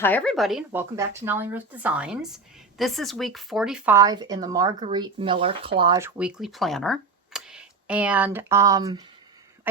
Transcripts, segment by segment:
Hi everybody, and welcome back to Nellie and Ruth Designs. This is week 45 in the Margarete Miller Collage Weekly Planner. And I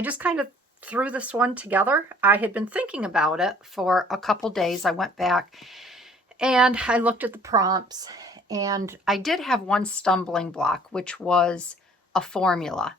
just kind of threw this one together. I had been thinking about it for a couple days. I went back and I looked at the prompts, and I did have one stumbling block, which was a formula.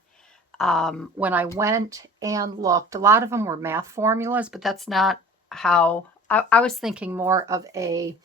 When I went and looked, a lot of them were math formulas, but that's not how I was thinking more of a,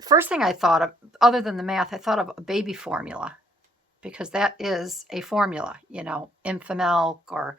first thing I thought of, other than the math, I thought of a baby formula, because that is a formula, Infamilk or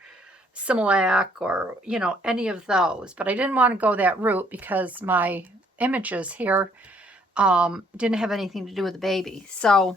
Similac or, any of those. But I didn't want to go that route because my images here didn't have anything to do with the baby. So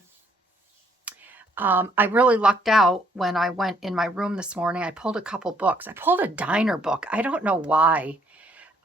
I really lucked out when I went in my room this morning. I pulled a couple books. I pulled a diner book. I don't know why.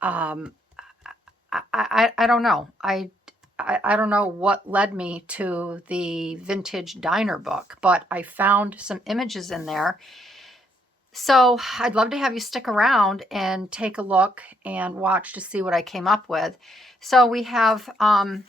I don't know. I don't know what led me to the vintage diner book, but I found some images in there. So I'd love to have you stick around and take a look and watch to see what I came up with. So we have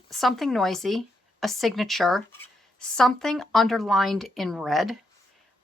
something noisy, a signature, something underlined in red,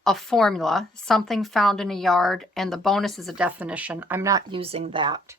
a formula, something found in a yard, and the bonus is a definition. I'm not using that.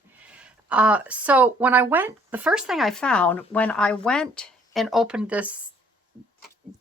So when I went, the first thing I found when I went and opened this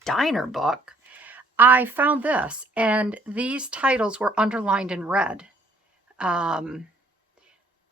diner book, I found this, and these titles were underlined in red. I'm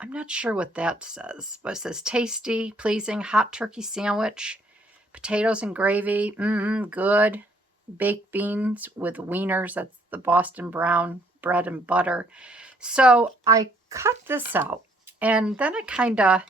not sure what that says, but it says tasty, pleasing, hot turkey sandwich, potatoes and gravy, good, baked beans with wieners, that's the Boston brown, bread and butter. So I cut this out. And then I kind of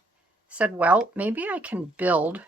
said, well, maybe I can build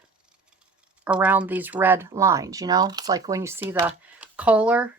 around these red lines, It's like when you see the Kohler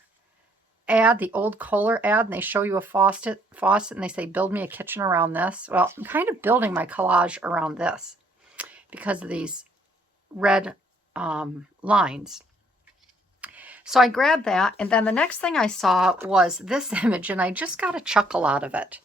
ad, the old Kohler ad, and they show you a faucet, and they say, build me a kitchen around this. Well, I'm kind of building my collage around this because of these red lines. So I grabbed that, and then the next thing I saw was this image, and I just got a chuckle out of it.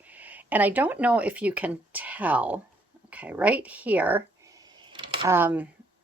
And I don't know if you can tell, okay, right here,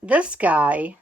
this guy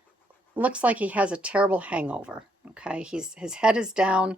looks like he has a terrible hangover, okay? His head is down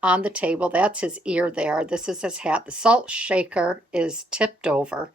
on the table. That's his ear there. This is his hat. The salt shaker is tipped over.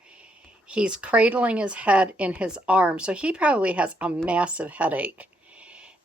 He's cradling his head in his arms, so he probably has a massive headache.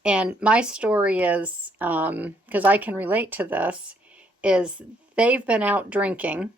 And my story is, because I can relate to this, is they've been out drinking.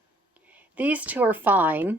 These two are fine.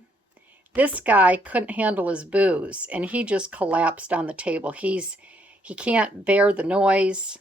This guy couldn't handle his booze, and he just collapsed on the table. He can't bear the noise.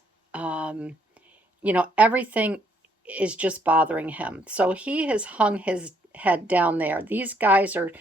Everything is just bothering him. So he has hung his head down there. These guys are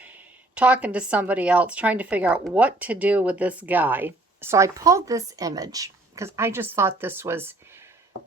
talking to somebody else, trying to figure out what to do with this guy. So I pulled this image because I just thought this was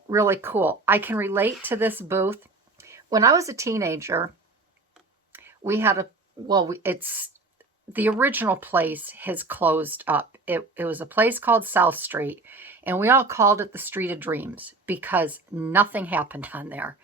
really cool. I can relate to this booth. When I was a teenager, we had it's the original place has closed up. It was a place called South Street, and we all called it the Street of Dreams because nothing happened on there.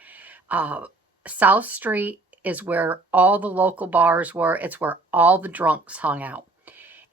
South Street is where all the local bars were. It's where all the drunks hung out.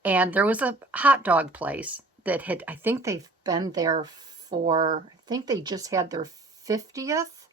And there was a hot dog place that I think they've been there I think they just had their 50th,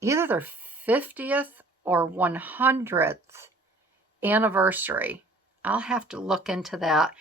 either their 50th or 100th anniversary. I'll have to look into that.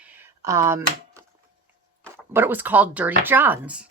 But it was called Dirty John's.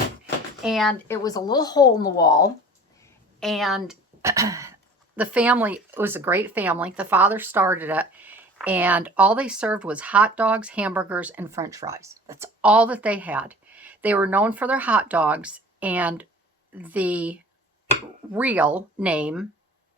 And it was a little hole in the wall. And the family, it was a great family. The father started it. And all they served was hot dogs, hamburgers, and French fries. That's all that they had. They were known for their hot dogs. And the real name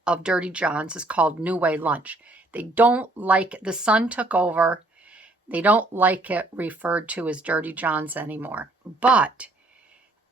of Dirty John's is called New Way Lunch. They don't like it. The son took over. They don't like it referred to as Dirty John's anymore. But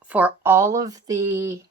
for all of the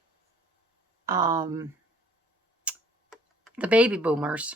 baby boomers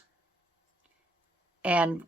and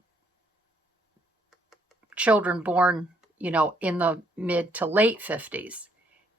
children born, in the mid to late 50s,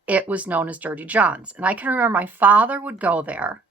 it was known as Dirty John's. And I can remember my father would go there,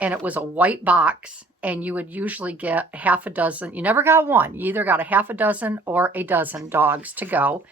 and it was a white box, and you would usually get half a dozen. You never got one. You either got a half a dozen or a dozen dogs to go.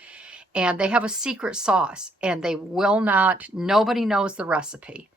And they have a secret sauce, and they will not, nobody knows the recipe.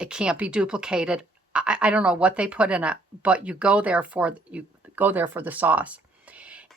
It can't be duplicated. I don't know what they put in it, but you go there for the sauce.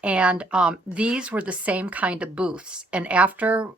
And these were the same kind of booths. And after,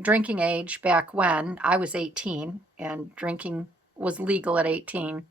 drinking age, back when I was 18 and drinking was legal at 18,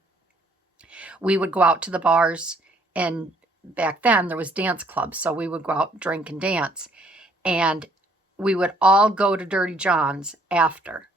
we would go out to the bars. And back then there was dance clubs. So we would go out, drink and dance. And we would all go to Dirty John's after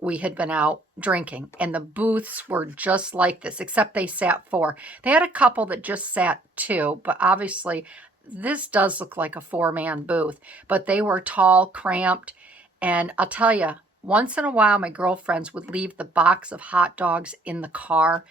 we had been out drinking. And the booths were just like this, except they sat 4. They had a couple that just sat 2, but obviously this does look like a 4-man booth. But they were tall, cramped. And I'll tell you, once in a while, my girlfriends would leave the box of hot dogs in the car.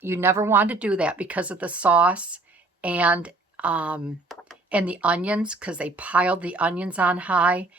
You never want to do that because of the sauce and the onions, because they piled the onions on high.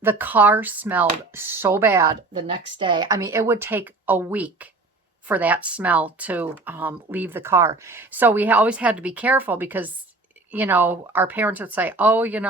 The car smelled so bad the next day. I mean, it would take a week for that smell to leave the car. So we always had to be careful because, our parents would say, oh, you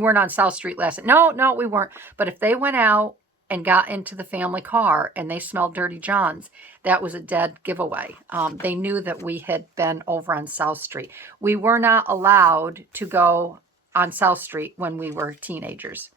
weren't on South Street last night. No, we weren't. But if they went out and got into the family car and they smelled Dirty John's, that was a dead giveaway. They knew that we had been over on South Street. We were not allowed to go on South Street when we were teenagers.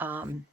Now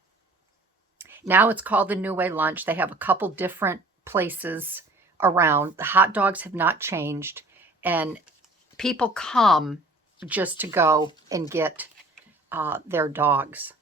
it's called the New Way Lunch. They have a couple different places around. The hot dogs have not changed. And people come just to go and get their dogs.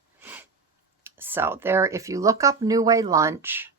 So there, if you look up New Way Lunch,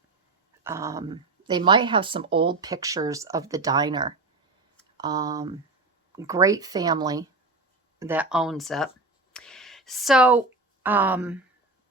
they might have some old pictures of the diner. Great family that owns it. So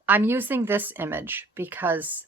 I'm using this image because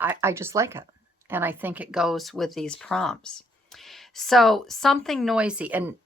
I just like it. And I think it goes with these prompts. So something noisy. And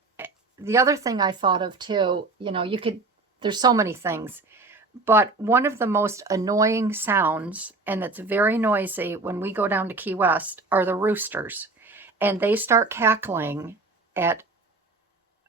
the other thing I thought of too, there's so many things. But one of the most annoying sounds, and that's very noisy when we go down to Key West, are the roosters. And they start cackling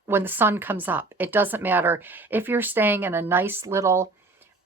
when the sun comes up. It doesn't matter if you're staying in a nice little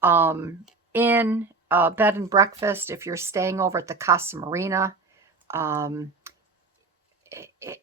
inn, bed and breakfast, if you're staying over at the Casa Marina,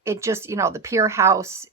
it just, the Pier House,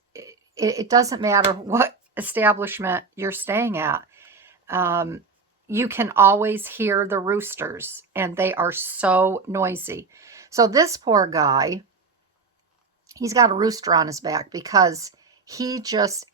it doesn't matter what establishment you're staying at. You can always hear the roosters, and they are so noisy. So this poor guy, he's got a rooster on his back because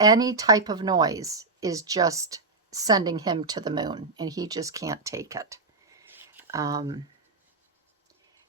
any type of noise is just sending him to the moon, and he just can't take it.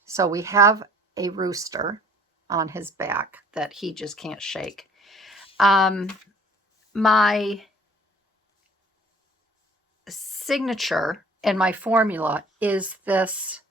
So we have a rooster on his back that he just can't shake. My signature and my formula is this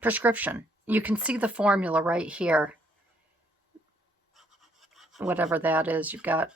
prescription. You can see the formula right here. Whatever that is, you've got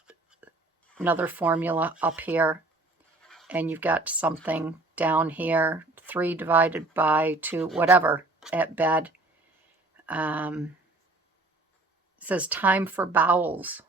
another formula up here, and you've got something down here, 3 divided by 2, whatever, at bed. It says time for bowels.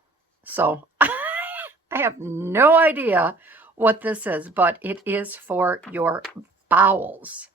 So I have no idea what this is, but it is for your bowels.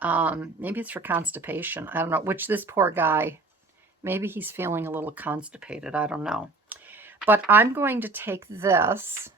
Maybe it's for constipation. I don't know, which this poor guy, maybe he's feeling a little constipated. I don't know. But I'm going to take this,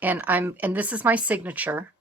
and this is my signature.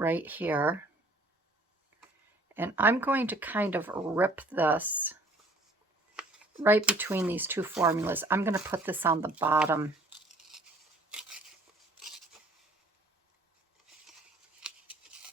Right here. And I'm going to kind of rip this right between these 2 formulas. I'm going to put this on the bottom.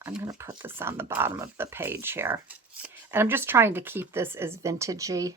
I'm going to put this on the bottom of the page here. And I'm just trying to keep this as vintagey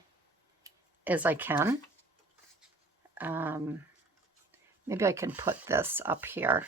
as I can. Maybe I can put this up here.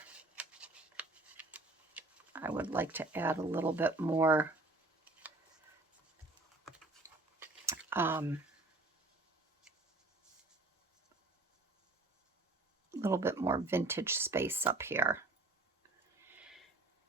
I would like to add a little bit more little bit more vintage space up here.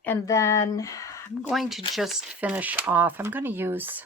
And then I'm going to just finish off. I'm going to use,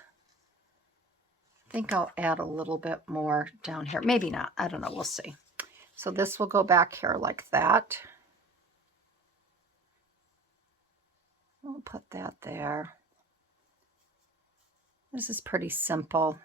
I think I'll add a little bit more down here. Maybe not. I don't know. We'll see. So this will go back here like that. We'll put that there. This is pretty simple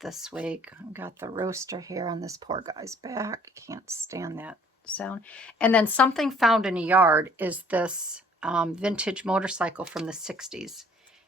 this week. I've got the roaster here on this poor guy's back. Can't stand that sound. And then something found in a yard is this vintage motorcycle from the 60s.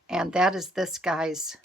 And that is this guy's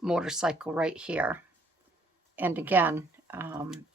motorcycle right here. And again,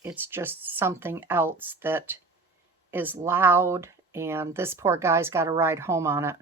it's just something else that is loud, and this poor guy's got to ride home on it,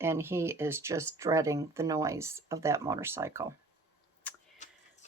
and he is just dreading the noise of that motorcycle.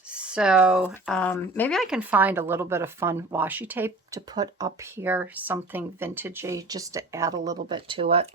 So maybe I can find a little bit of fun washi tape to put up here, something vintagey, just to add a little bit to it.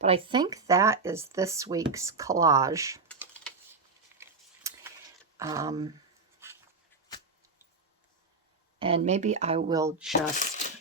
But I think that is this week's collage. And maybe I'll just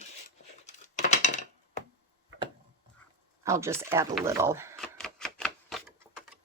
add a little.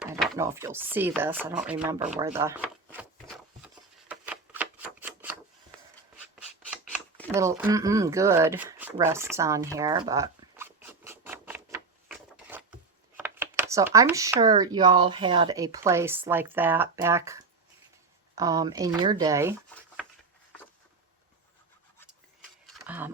I don't know if you'll see this. I don't remember where the little good rests on here, but so I'm sure y'all had a place like that back in your day.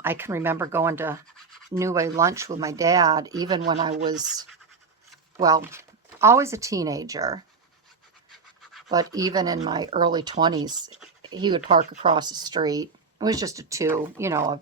I can remember going to New Way lunch with my dad, even when I was, well, always a teenager, but even in my early 20s, he would park across the street. It was just a two-lane,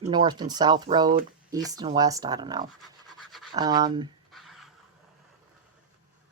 north and south road, east and west, I don't know.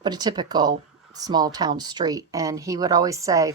But a typical small town street. And he would always say,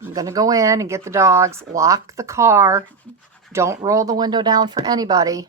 I'm going to go in and get the dogs, lock the car, don't roll the window down for anybody.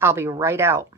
I'll be right out.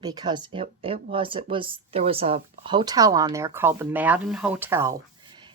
Because there was a hotel on there called the Madden Hotel,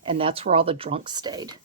and that's where all the drunks stayed.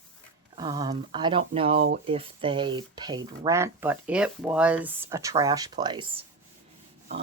I don't know if they paid rent, but it was a trash place.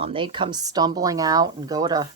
They'd come stumbling out and go to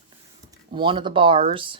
one of the bars.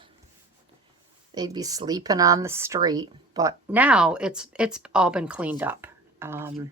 They'd be sleeping on the street, but now it's all been cleaned up. The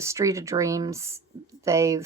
Street of Dreams, they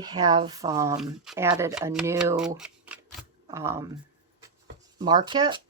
have added a new market,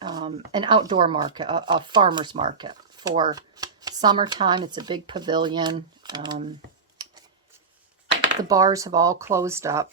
an outdoor market, a farmer's market for summertime. It's a big pavilion. The bars have all closed up.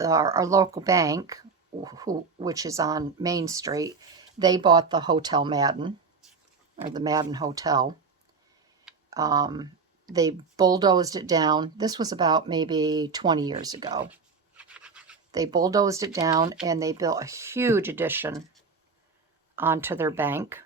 Our local bank, which is on Main Street, they bought the Hotel Madden, or the Madden Hotel. They bulldozed it down. This was about maybe 20 years ago. They bulldozed it down and they built a huge addition onto their bank,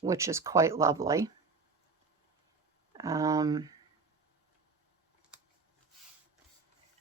which is quite lovely.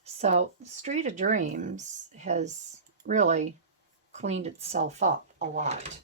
So Street of Dreams has really cleaned itself up a lot.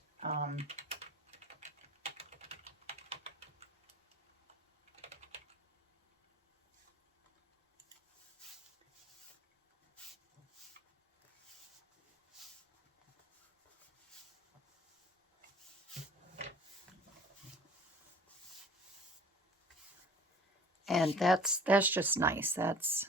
And that's just nice. It's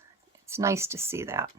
nice to see that.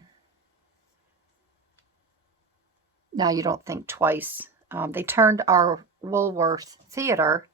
Now you don't think twice. They turned our Woolworth Theater,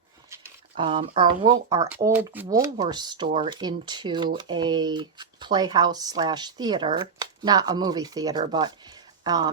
our old Woolworth store, into a playhouse / theater. Not a movie theater, but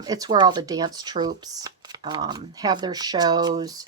it's where all the dance troupes have their shows.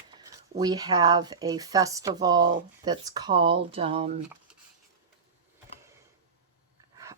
We have a festival that's called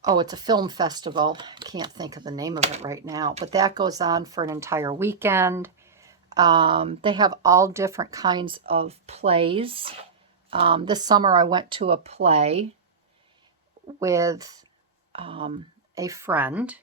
Oh, it's a film festival. I can't think of the name of it right now, but that goes on for an entire weekend. They have all different kinds of plays. This summer I went to a play with a friend,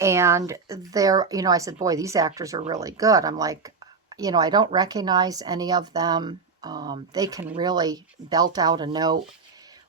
and there, I said, boy, these actors are really good. I'm like, I don't recognize any of them. They can really belt out a note.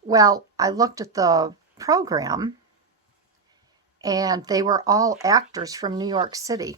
Well, I looked at the program, and they were all actors from New York City,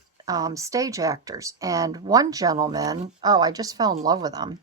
stage actors. And one gentleman, oh, I just fell in love with him.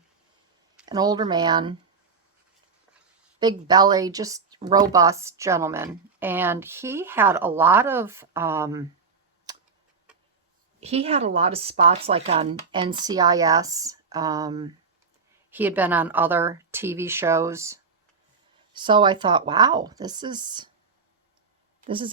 An older man, big belly, just robust gentleman. And he had a lot of spots like on NCIS. He had been on other TV shows. So I thought, wow, this is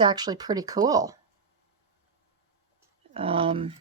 actually pretty cool. And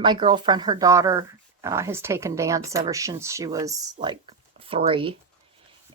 my girlfriend, her daughter, has taken dance ever since she was like 3.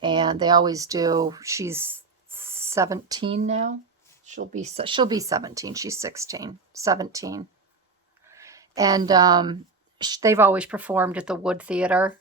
And they always do. She's 17 now. She'll be 17. She's 16, 17. And they've always performed at the Wood Theater,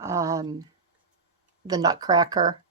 the Nutcracker.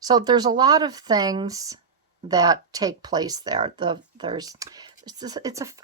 So there's a lot of things that take place there. I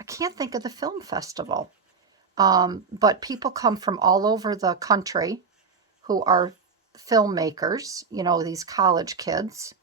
can't think of the film festival, but people come from all over the country who are filmmakers, these college kids,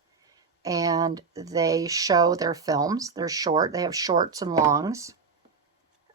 and they show their films. They're short. They have shorts and longs.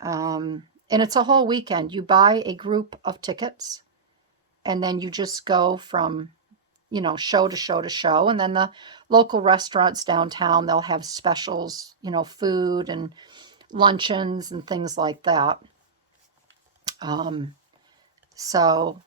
And it's a whole weekend. You buy a group of tickets, and then you just go from, show to show to show. And then the local restaurants downtown, they'll have specials, food and luncheons and things like that. So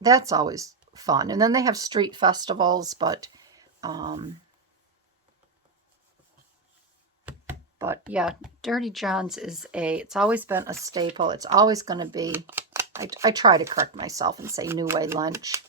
that's always fun. And then they have street festivals, but yeah, Dirty John's it's always been a staple. It's always going to be, I try to correct myself and say New Way Lunch.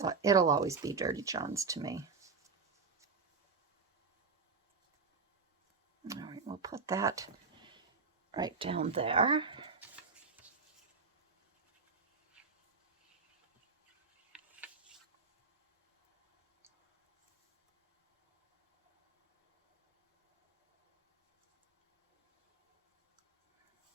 But it'll always be Dirty John's to me. All right, we'll put that right down there.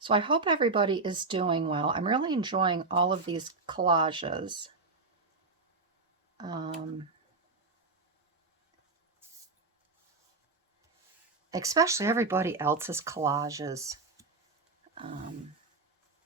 So I hope everybody is doing well. I'm really enjoying all of these collages. Especially everybody else's collages.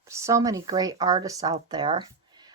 So many great artists out there.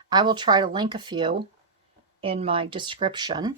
I will try to link a few in my description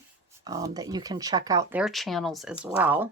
that you can check out their channels as well.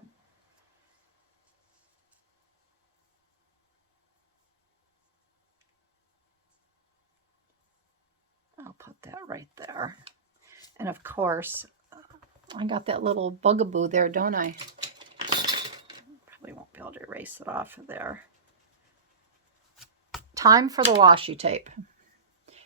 I'll put that right there. And of course, I got that little bugaboo there, don't I? Probably won't be able to erase it off of there. Time for the washi tape.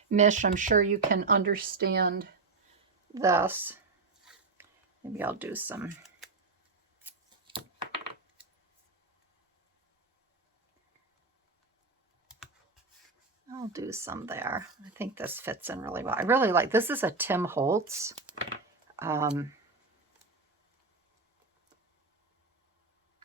Mish, I'm sure you can understand this. Maybe I'll do some. I'll do some there. I think this fits in really well. I really like, this is a Tim Holtz.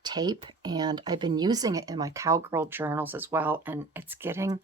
Tape, and I've been using it in my cowgirl journals as well, and it's kind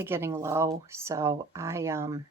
of getting low, so I'm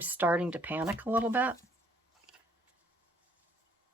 starting to panic a little bit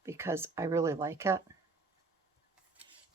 because I really like it,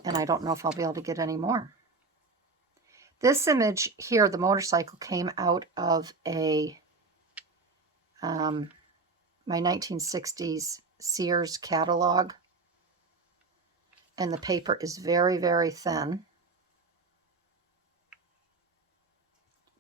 and I don't know if I'll be able to get any more. This image here, the motorcycle, came out of a my 1960s Sears catalog. And the paper is very, very thin.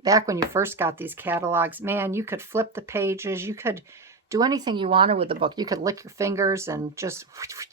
Back when you first got these catalogs, man, you could flip the pages. You could do anything you wanted with the book. You could lick your fingers and just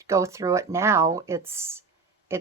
go through it. Now it's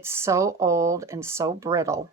so old and so brittle.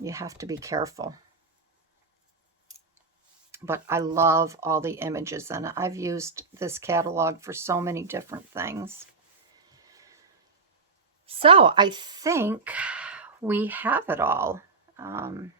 You have to be careful. But I love all the images in it. I've used this catalog for so many different things. So I think we have it all. And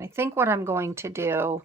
I think what I'm going to do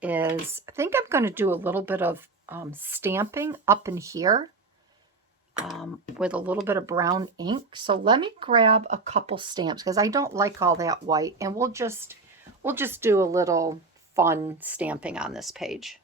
is, I think I'm going to do a little bit of stamping up in here with a little bit of brown ink. So let me grab a couple stamps because I don't like all that white, and we'll just do a little fun stamping on this page.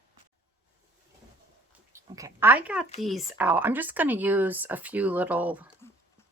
Okay, I got these out. I'm just going to use a few little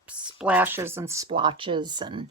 splashes and splotches, and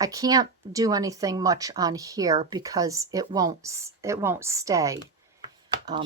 I can't do anything much on here because it won't stay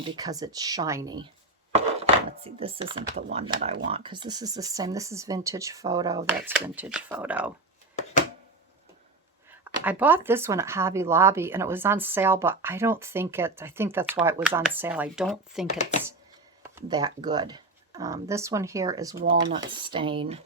because it's shiny. Let's see, this isn't the one that I want because this is the same. This is vintage photo. That's vintage photo. I bought this one at Hobby Lobby and it was on sale, but I think that's why it was on sale. I don't think it's that good. This one here is walnut stain.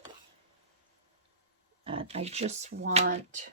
And I just want,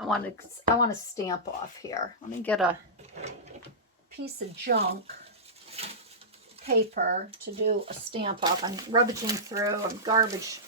I want to stamp off here. Let me get a piece of junk paper to do a stamp off. I'm rummaging through. I'm garbage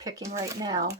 picking right now.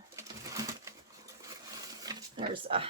There's a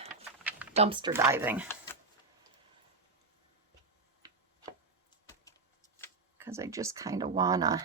dumpster diving. Because I just kind of wanna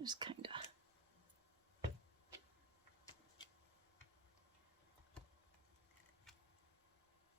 just kind of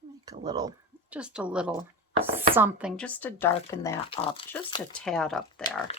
make a little, just a little something just to darken that up, just a tad up there.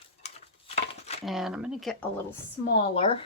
And I'm going to get a little smaller.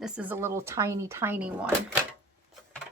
This is a little tiny one.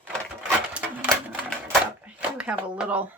I do have a little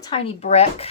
tiny brick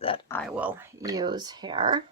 that I will use here.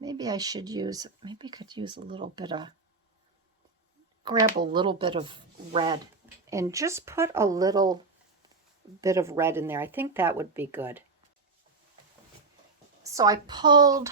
Maybe I could use a little bit of, grab a little bit of red and just put a little bit of red in there. I think that would be good. So I pulled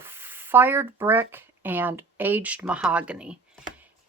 fired brick and aged mahogany,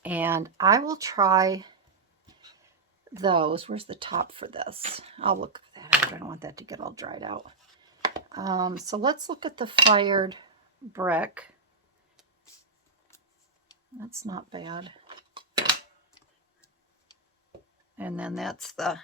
and I will try those. Where's the top for this? I'll look at that. I don't want that to get all dried out. So let's look at the fired brick. That's not bad. And then that's the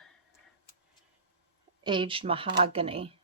aged mahogany.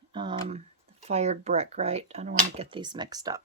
Fired brick, right? I don't want to get these mixed up.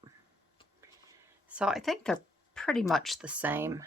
So I think they're pretty much the same.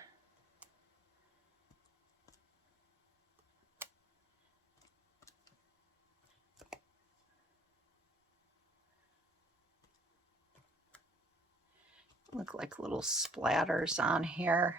Look like little splatters on here.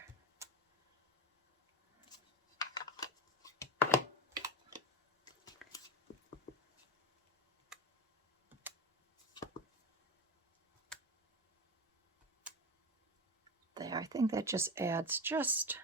There, I think that just adds just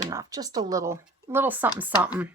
enough, just a little something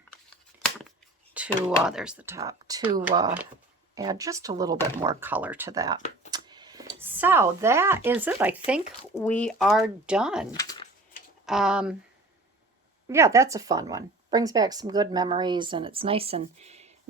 to, there's the top, to add just a little bit more color to that. So that is it. I think we are done. Yeah, that's a fun one. Brings back some good memories, and it's nice and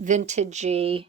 vintagey.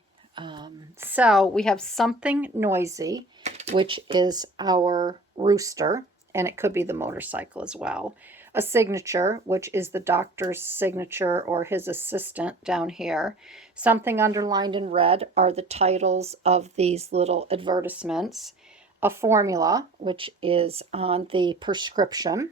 So we have Something Noisy, which is our rooster, and it could be the motorcycle as well. A Signature, which is the doctor's signature or his assistant down here. Something Underlined in red are the titles of these little advertisements. A Formula, which is on the prescription.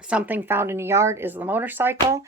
Something Found in a Yard is the motorcycle,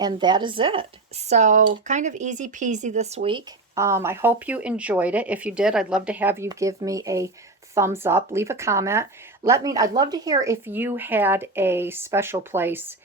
and that is it. So kind of easy peasy this week. I hope you enjoyed it. If you did, I'd love to have you give me a thumbs up. Leave a comment. I'd love to hear if you had a special place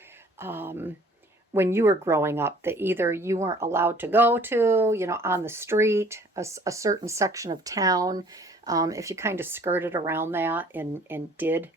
when you were growing up that either you weren't allowed to go to, on the street, a certain section of town, if you kind of skirted around that and did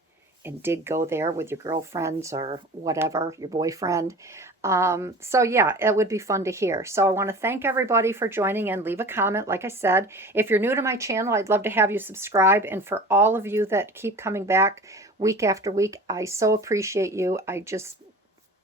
go there with your girlfriends or whatever, your boyfriend. So yeah, it would be fun to hear. So I want to thank everybody for joining in. Leave a comment. Like I said, if you're new to my channel, I'd love to have you subscribe. And for all of you that keep coming back week after week, I so appreciate you.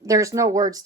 There's no words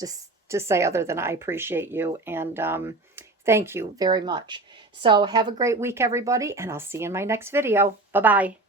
to say other than I appreciate you. And thank you very much. So have a great week, everybody. And I'll see you in my next video. Bye-bye.